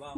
Saya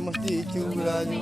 mesti curanya.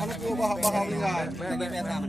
Anak ko bahang lingan. Bahang lingan.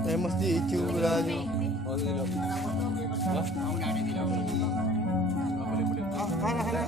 Saya mesti curanya.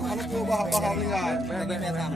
Anak ko bahang lingan. Bahang lingan.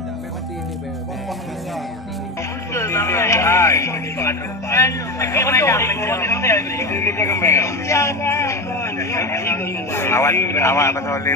Awak patroli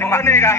tembak ni kan?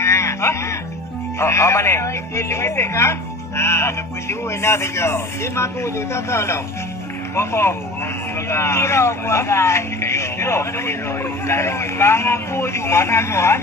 Oh, apa ni? Limited kan? Dapat duit nak tiga. 50 juta tolong. Berapa? Kilo gua guys. Kilo. Bang aku ju mana tuan?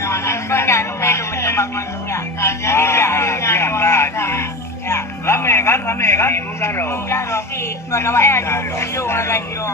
Banyak tu melu macam macam ya. Ya. Rame kan? Bungaro. Bungaro pi. Kalau awak kilo orang kilo.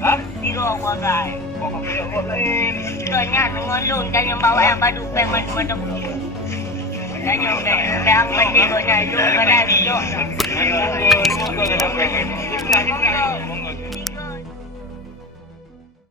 Hah? Kilo gua guys. Soalnya ngelun jangan bawa yang padu pen macam-macam. Jangan pen mandi donya itu kada itu.